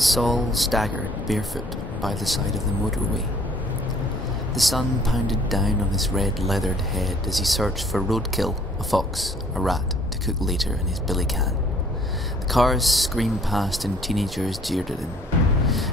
Saul staggered barefoot by the side of the motorway. The sun pounded down on his red leathered head as he searched for roadkill, a fox, a rat, to cook later in his billy can. The cars screamed past and teenagers jeered at him,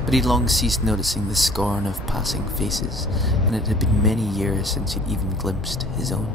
but he'd long ceased noticing the scorn of passing faces, and it had been many years since he'd even glimpsed his own.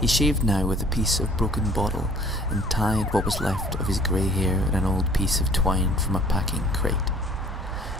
He shaved now with a piece of broken bottle and tied what was left of his grey hair in an old piece of twine from a packing crate.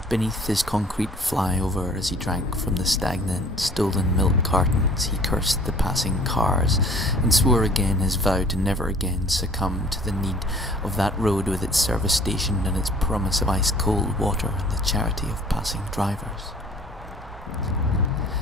Beneath his concrete flyover as he drank from the stagnant, stolen milk cartons, he cursed the passing cars and swore again his vow to never again succumb to the need of that road with its service station and its promise of ice-cold water and the charity of passing drivers.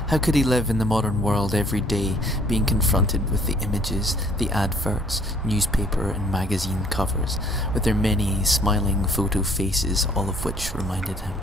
How could he live in the modern world every day, being confronted with the images, the adverts, newspaper and magazine covers, with their many smiling photo faces, all of which reminded him?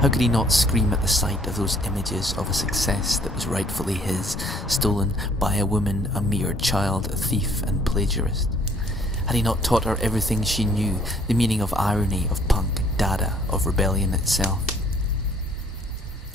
How could he not scream at the sight of those images of a success that was rightfully his, stolen by a woman, a mere child, a thief and plagiarist? Had he not taught her everything she knew, the meaning of irony, of punk, dada, of rebellion itself?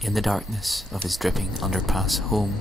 In the darkness of his dripping underpass home,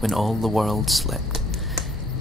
when all the world slept,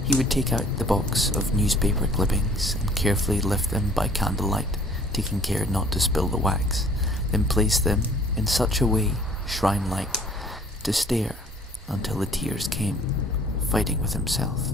he would take out the box of newspaper clippings and carefully lift them by candlelight, taking care not to spill the wax, then place them in such a way, shrine-like, to stare until the tears came, fighting with himself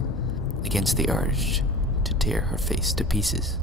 against the urge to tear her face to pieces.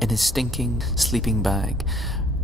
In his stinking sleeping bag,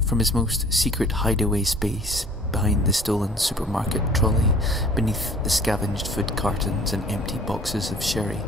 from his most secret hideaway space, behind the stolen supermarket trolley, beneath the scavenged food cartons and empty boxes of sherry,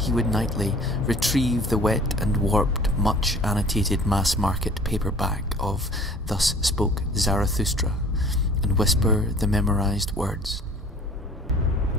he would nightly retrieve the wet and warped, much annotated mass-market paperback of Thus Spoke Zarathustra, and whisper the memorized words.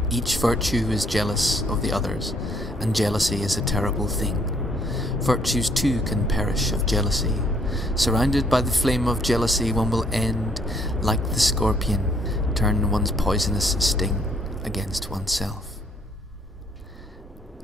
Each virtue is jealous of the others, and jealousy is a terrible thing. Virtues too can perish of jealousy. Surrounded by the flame of jealousy, one will end, like the scorpion, turn one's poisonous sting against oneself.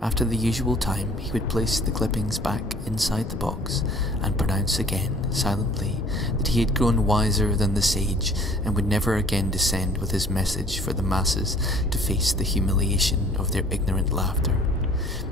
After the usual time, he would place the clippings back inside the box and pronounce again, silently, that he had grown wiser than the sage and would never again descend with his message for the masses to face the humiliation of their ignorant laughter.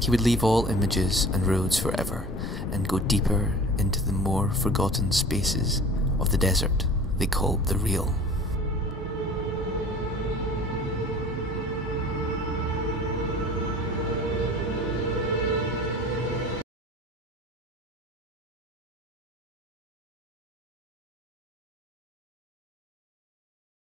He would leave all images and roads forever and go deeper into the more forgotten spaces of the desert they called the real.